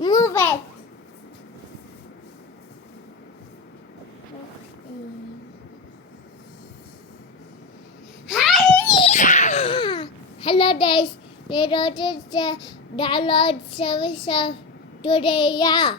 Move it. Hello guys, we noticed the download service of today. Yeah.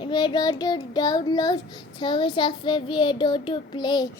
And we're going to download service of where we are going to play.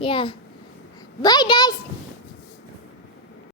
Yeah. Bye guys.